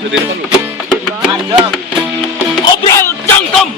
Ada. Obral cangkem.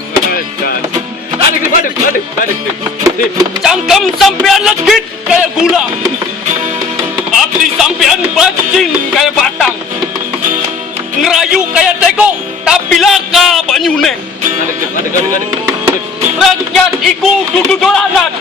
Cangkem sampean legit kayak gula. Abdi sampean bajing kayak batang. Ngerayu kayak teko, tapi laka banyune. Rakyat iku dudu dolanan.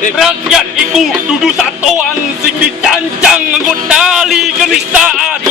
Rakyat iku dudu satuan sing dicancang nganggo tali kenistaan.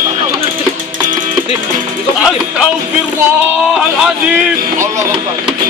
Astagfirullahaladzim.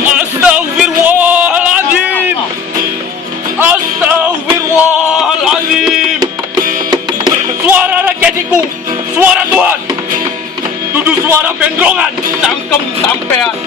Astagfirullahaladzim. Astagfirullahaladzim. Suara rakyat iku suara Tuhan. Dudu suara bendrongan cangkem sampean.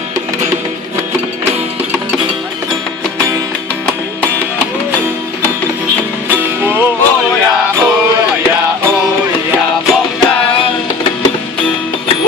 Oh ya, oh ya, oh ya, bongkar.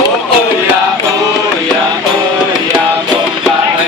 Oh ya, oh ya, oh ya, bongkar.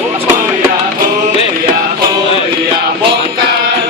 Oh ya, oh ya, oh ya, bongkar.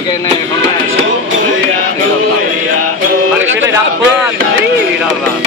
Kene Mas. Oh ya, oh ya, oh Mari sini dapat. Dapat.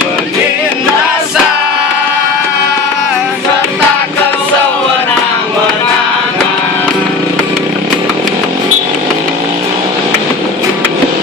Penindasan serta kesewenang-wenangan.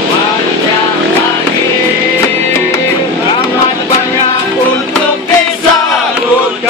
Panjang lagi, amat banyak untuk disebutkan.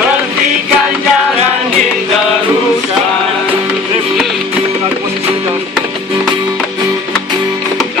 Hentikan, jangan diteruskan.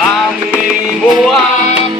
Kami muak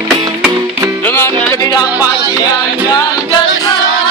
dengan ketidakpastian dan kesalahan.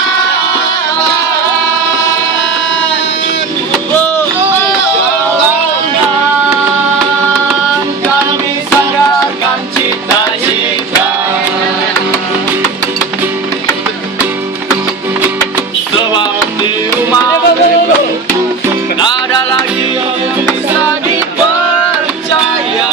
Jangan kami sandarkan cita-cita. Sebab di rumah tak ada lagi yang bisa dipercaya.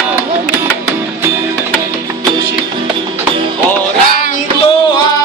Orang tua,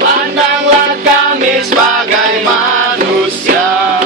pandanglah kami sebagai manusia.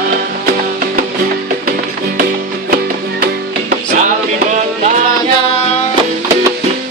Kami bertanya,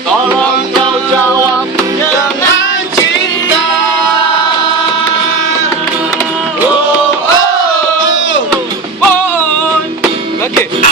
tolong kau jawab dengan cinta.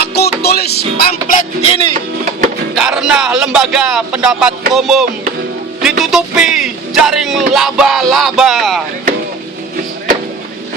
Aku tulis pamflet ini karena lembaga pendapat umum ditutupi jaring laba-laba.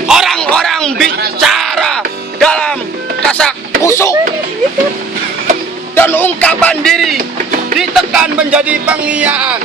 Orang-orang bicara dalam kasak kusuk dan ungkapan diri ditekan menjadi pengiyakan.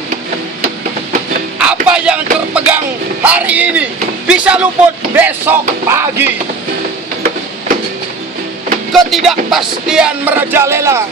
Apa yang terpegang hari ini bisa luput besok pagi. Ketidakpastian merajalela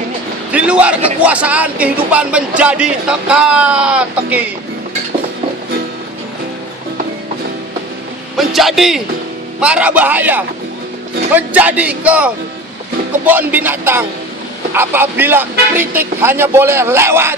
di luar kekuasaan kehidupan menjadi teka-teki, menjadi mara bahaya, menjadi kebun binatang. Apabila kritik hanya boleh lewat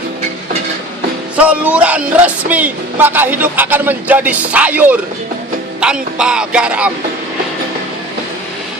saluran resmi, maka hidup akan menjadi sayur tanpa garam.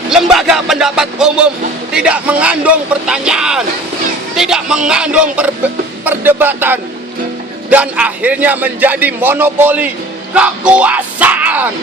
Lembaga pendapat umum tidak mengandung pertanyaan, tidak mengandung perdebatan, dan akhirnya menjadi monopoli kekuasaan.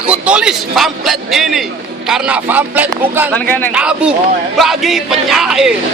Aku tulis pamflet ini karena pamflet bukan tabu bagi penyair.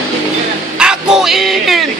Aku ingin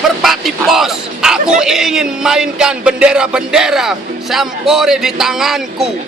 merpati pos, aku ingin mainkan bendera-bendera Sampore di tanganku.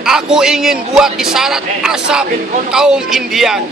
Aku ingin buat isyarat asap kaum Indian.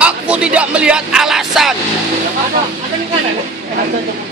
Aku tidak melihat alasan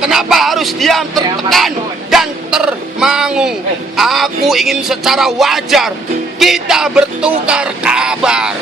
kenapa harus diam, tertekan, dan termangu. Aku ingin secara wajar kita bertukar kabar,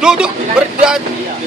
duduk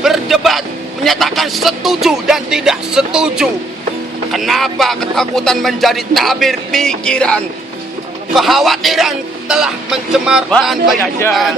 berdebat, menyatakan setuju dan tidak setuju. Kenapa ketakutan menjadi tabir pikiran? Kekhawatiran telah mencemarkan kehidupan.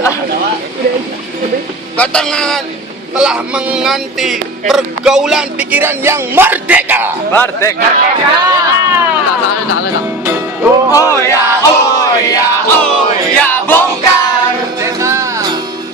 telah menganti pergaulan pikiran yang merdeka. Merdeka. Oh ya, oh ya, oh ya, bongkar.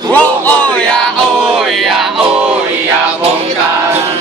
Oh ya, oh ya, oh ya, bongkar.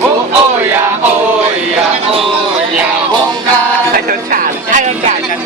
Oh ya, oh ya, oh ya, bongkar.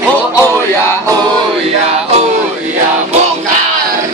Oh ya, oh ya, oh ya, bongkar.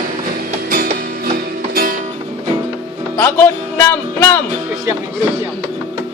Takut 66.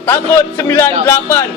Takut 98.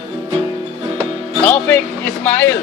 Taufik Ismail.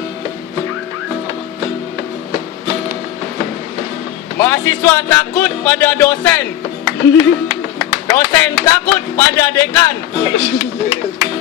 Mahasiswa takut pada dosen. Dosen takut pada dekan.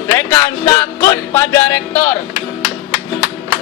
Dekan takut pada rektor.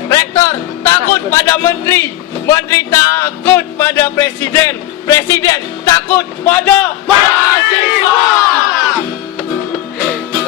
Rektor takut pada menteri. Menteri takut pada presiden. Presiden takut pada mahasiswa.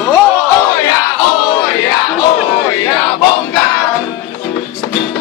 Oh ya, oh ya, oh ya, bongkar.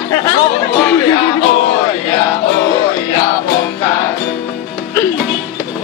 Oh ya, oh ya, oh ya, bongkar.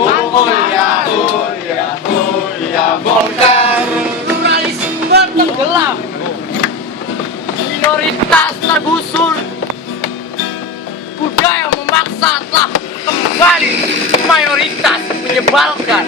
Oh ya, oh ya, oh ya, bongkar. Pluralisme tenggelam. Minoritas tergusur. Budaya memaksa telah kembali. Mayoritas menyebalkan.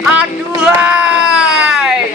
Aduhai,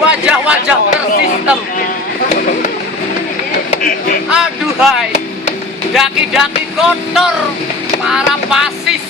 wajah-wajah tersistem. Aduhai, daki-daki kotor para pasis.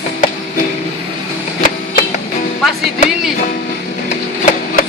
Masih dini,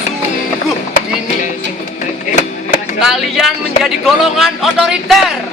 sungguh dini. Kalian menjadi golongan otoriter.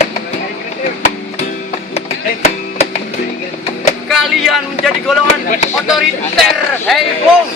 Kalian menjadi golongan otoriter. Hei Bung,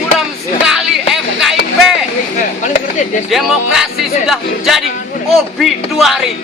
muram sekali FKIP. Demokrasi sudah menjadi obituari.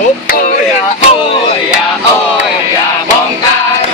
Oh ya, oh ya, oh ya, bongkar.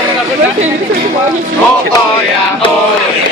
Oh ya, oh ya, oh ya,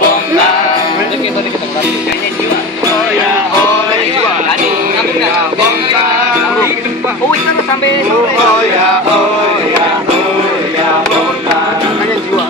bongkar. Oh ya, oh ya, bongkar. Oh, itu sampai Oh ya, oh ya, oh ya, bongkar. hanya jiwa.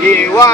Jiwa.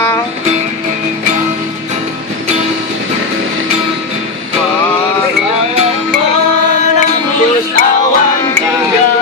Menembus awan hingga.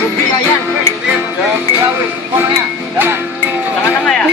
Ubi ayam. Tengah-tengah ya?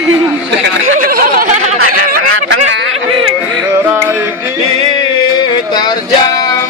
Tengah-tengah. Gerai diterjang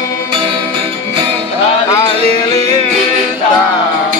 halilintar.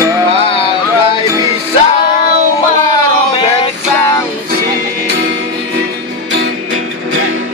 Bagai pisau merobek sanksi.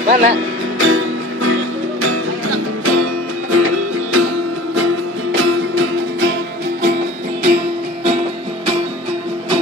Mana?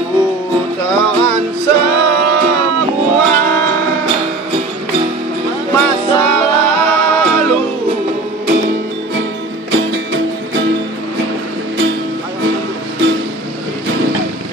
Putaran semua masa lalu.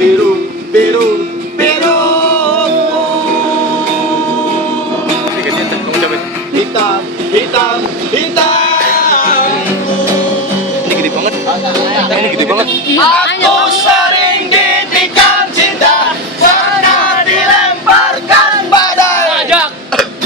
Biru, biru, biru. Hitam, hitam, hitam. Ini gede banget. Ini gede banget. Aku sering ditikam cinta, pernah dilemparkan badai. Sejak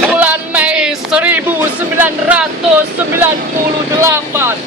bulan Mei 1998,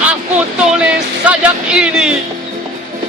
aku tulis sajak ini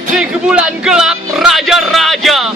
di bulan gelap raja-raja.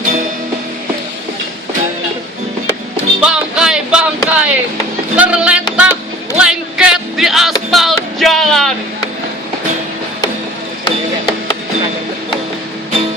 Bangkai-bangkai terletak lengket di aspal jalan.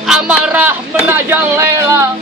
Amarah merajalela.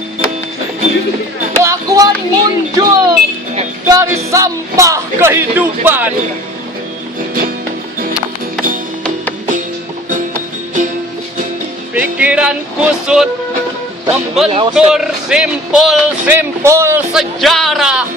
Kelakuan muncul dari sampah kehidupan. Pikir pikiran kusut membentur simpul-simpul sejarah.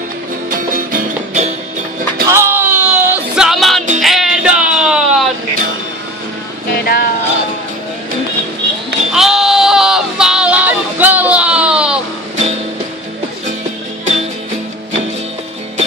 Oh, zaman edan. Oh, malam gelap.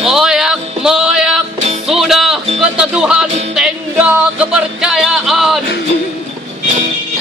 Moyak-moyak sudah keteduhan tenda kepercayaan.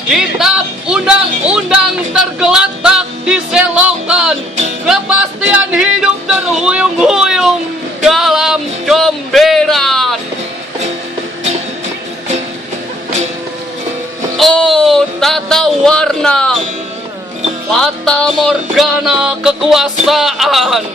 Kitab undang-undang tergeletak di selokan. Kepastian hidup terhuyung-huyung dalam comberan. Oh, tata warna, fata morgana kekuasaan.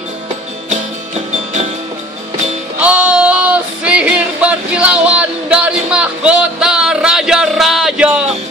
Oh, sihir berkilauan dari mahkota raja-raja.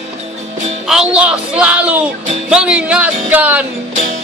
Allah selalu mengingatkan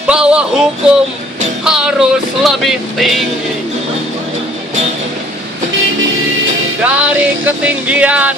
bahwa hukum harus lebih tinggi. Dari ketinggian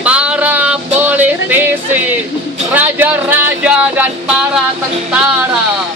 para politisi, raja-raja dan para tentara.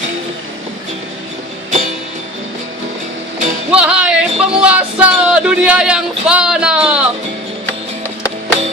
Wahai penguasa dunia yang fana,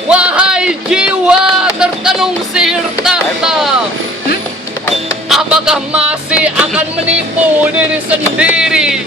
wahai jiwa tertenung sihir tahta, apakah masih akan menipu diri sendiri?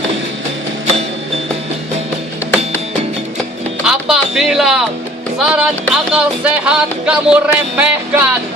Apabila saran akal sehat kamu remehkan,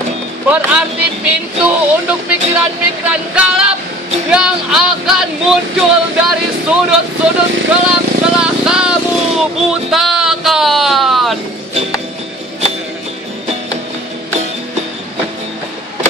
berarti pintu untuk pikiran-pikiran gelap yang akan muncul dari sudut-sudut gelap telah kamu butakan.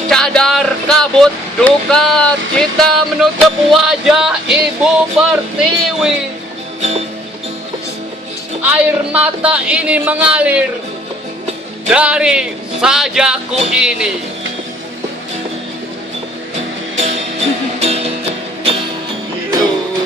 Cadar kabut duka cita menutup wajah Ibu Pertiwi. Air mata ini mengalir dari sajaku ini.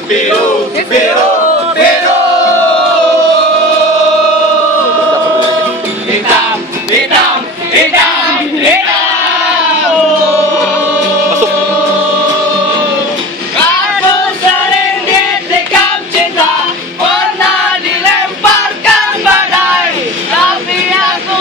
Biru, biru, biru. Hitam, hitam, hitam, hitam. Aku sering ditikam cinta, pernah dilemparkan badai, tapi aku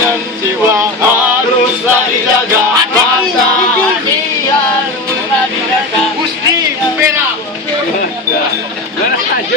yang jiwa haruslah dijaga, mata hati haruslah dijaga. Gusti Perak,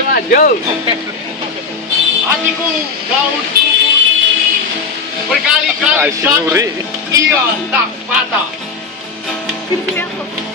maju. Hatiku daun gugur, berkali-kali jatuh, ia tak patah.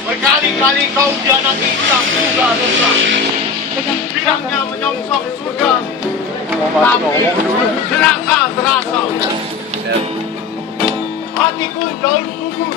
Berkali-kali kau dianati tak duga-duga, bilangnya menyongsong surga, tapi neraka terasa. Hatiku daun gugur,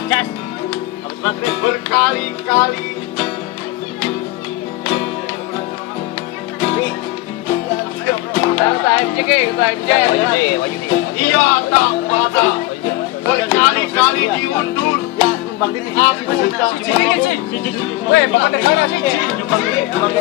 berkali-kali ia tak patah. Berkali-kali diundur, aku tak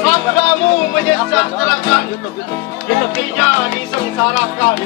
sabdamu menyejahterakan, buktinya disengsarakan.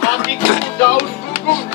Hatiku daun gugur,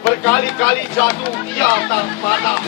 berkali-kali jatuh, ia tak patah.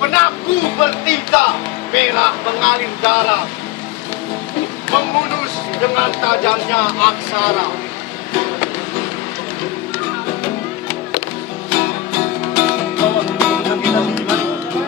Benakku bertinta, merah mengalir darah, menghunus dengan tajamnya aksara.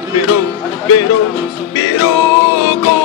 Biru, biru, biruku.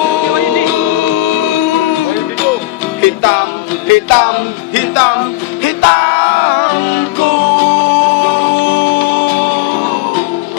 Hitam, hitam, hitam, hitamku.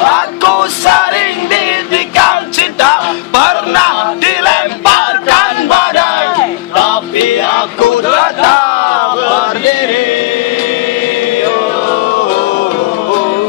Aku sering ditikam cinta, pernah dilemparkan badai, tapi aku tetap berdiri.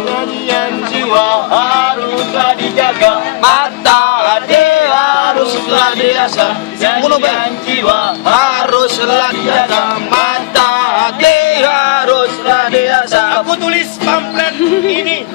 Nyanyian jiwa haruslah dijaga, mata hati haruslah diasah. Nyanyian jiwa haruslah dijaga, mata hati haruslah diasah. Aku tulis pamflet ini.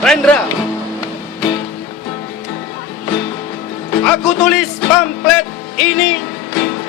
Rendra, Aku tulis pamflet ini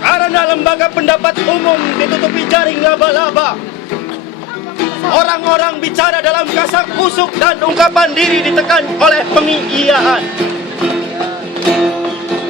karena lembaga pendapat umum ditutupi jaring laba-laba. Orang-orang bicara dalam kasak kusuk dan ungkapan diri ditekan oleh pengiiyaan.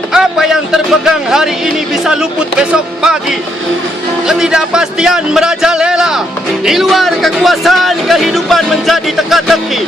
Apa yang terpegang hari ini bisa luput besok pagi. Ketidakpastian merajalela. Di luar kekuasaan kehidupan menjadi teka-teki.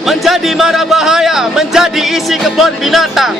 Menjadi mara bahaya, menjadi isi kebun binatang.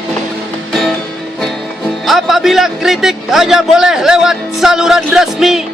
Apabila kritik hanya boleh lewat saluran resmi,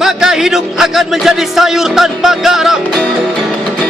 maka hidup akan menjadi sayur tanpa garam.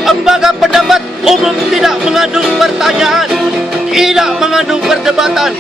Lembaga pendapat umum tidak mengandung pertanyaan, tidak mengandung perdebatan,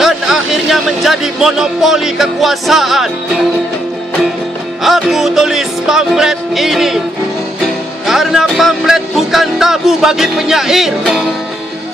dan akhirnya menjadi monopoli kekuasaan. Aku tulis pamflet ini karena pamflet bukan tabu bagi penyair.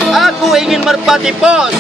Aku ingin merpati pos.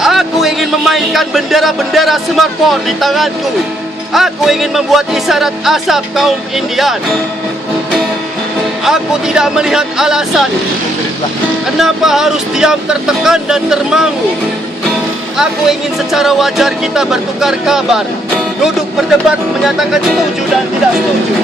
Aku ingin memainkan bendera-bendera smartphone di tanganku. Aku ingin membuat isyarat asap kaum Indian. Aku tidak melihat alasan kenapa harus diam tertekan dan termangu. Aku ingin secara wajar kita bertukar kabar, duduk berdebat, menyatakan setuju dan tidak setuju.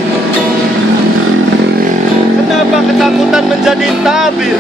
Kenapa ketakutan menjadi tabir?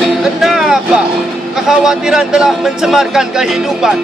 Kenapa kekhawatiran telah mencemarkan kehidupan?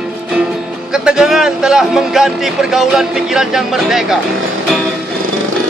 Ketegangan telah mengganti pergaulan pikiran yang merdeka.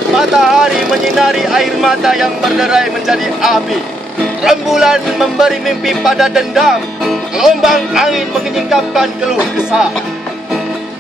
Matahari menyinari air mata yang berderai menjadi api. Rembulan memberi mimpi pada dendam. Gelombang angin mengenyingkapkan keluh kesah.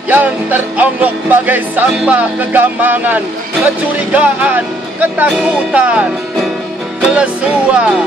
Yang teronggok bagai sampah kegamangan, kecurigaan, ketakutan, kelesuan.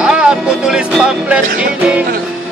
Aku tulis pamflet ini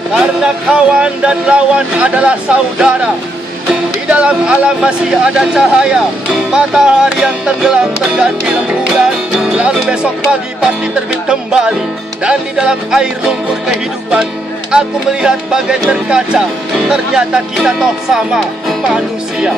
karena kawan dan lawan adalah saudara. Di dalam alam masih ada cahaya. Matahari yang tenggelam terganti rembulan, lalu besok pagi pasti terbit kembali. Dan di dalam air lumpur kehidupan, aku melihat bagai terkaca. Ternyata kita toh sama, manusia.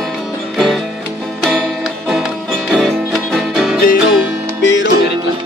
Biru, biru,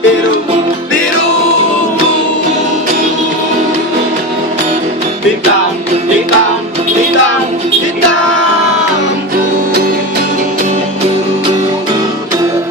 biru, biru. Hitam, hitam, hitam, hitam.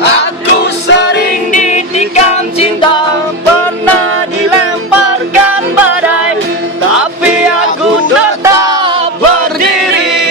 Aku sering ditikam cinta, pernah dilemparkan badai, tapi aku tetap berdiri.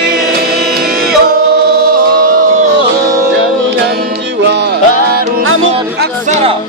Nyanyian jiwa harus Amuk aksara.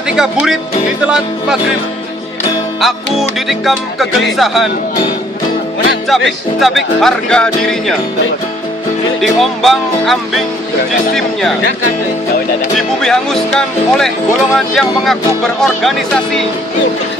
Ketika burit ditelan maghrib, aku ditikam kegelisahan. Cabik-cabik harga dirinya, diombang-ambing jisimnya, dibumi hanguskan oleh golongan yang mengaku berorganisasi,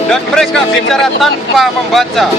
dan mereka bicara tanpa membaca,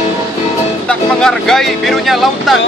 tak menghargai birunya lautan.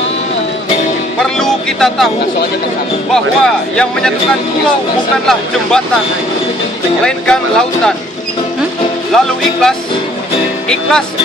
Perlu kita tahu bahwa yang menyatukan pulau bukanlah jembatan, melainkan lautan. Lalu ikhlas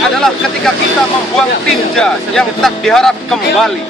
adalah ketika kita membuang tinja yang tak diharap kembali.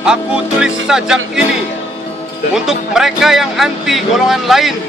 Aku tulis sajak ini untuk mereka yang anti golongan lain,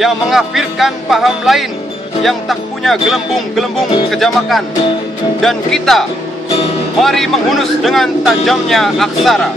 yang mengafirkan paham lain, yang tak punya gelembung-gelembung kejamakan. Dan kita, mari menghunus dengan tajamnya aksara.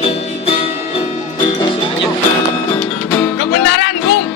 Kebenaran, Bung.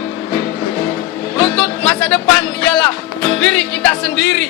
Runtut masa depan ialah diri kita sendiri.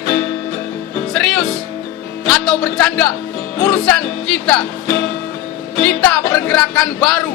Serius atau bercanda, urusan kita. Kita pergerakan baru.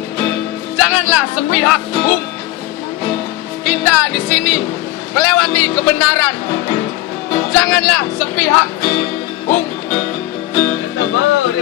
Janganlah sepihak, Bung. Kita di sini melewati kebenaran. Janganlah sepihak, Bung.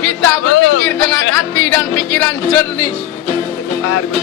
Kita berpikir dengan hati dan pikiran jernih.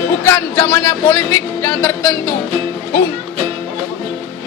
Bukan zamannya politik yang tertentu, Bung.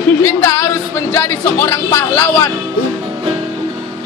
Kita harus menjadi seorang pahlawan.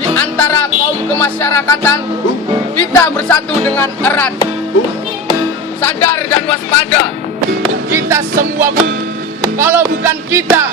Di antara kaum kemasyarakatan, kita bersatu dengan erat. Sadar dan waspada. Kita semua, Bung. Kalau bukan kita,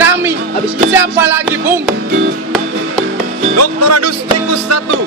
kami, siapa lagi, Bung? Doktoradus tikus 1,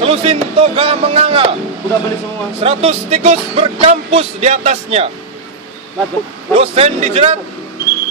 selusin toga menganga, 100 tikus berkampus di atasnya. Dosen dijerat,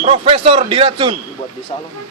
profesor diracun,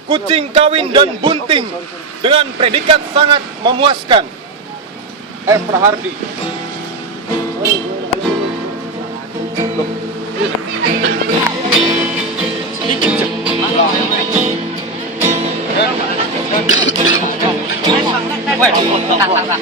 kucing kawin dan bunting dengan predikat sangat memuaskan. F. Rahardi.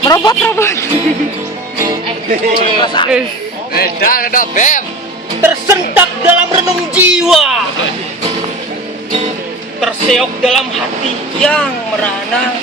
Robot. Ada BEM. Tersentak dalam renung jiwa, terseok dalam hati yang merana,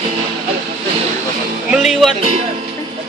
meliwat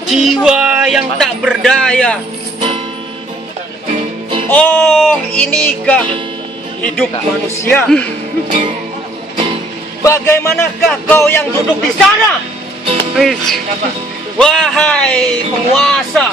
jiwa yang tak berdaya. Oh, inikah hidup manusia? Bagaimanakah kau yang duduk di sana? Wahai penguasa,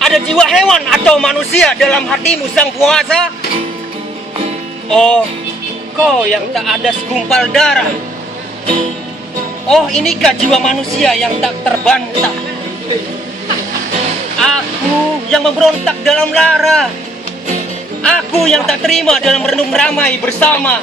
ada jiwa hewan atau manusia dalam hatimu sang penguasa? Oh, kau yang tak ada segumpal darah. Oh, inikah jiwa manusia yang tak terbantah? Aku yang memberontak dalam lara. Aku yang tak terima dalam renung ramai bersama.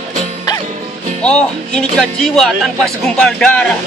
Oh, inikah jiwa tanpa segumpal darah,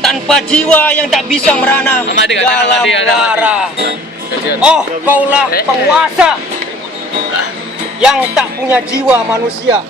tanpa jiwa yang tak bisa merana dalam lara. Oh, kaulah penguasa yang tak punya jiwa manusia.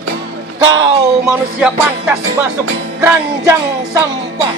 Kau manusia pantas masuk keranjang sampah.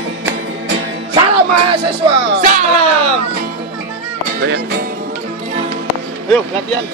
Salam mahasiswa. Salam. Ayo latihan.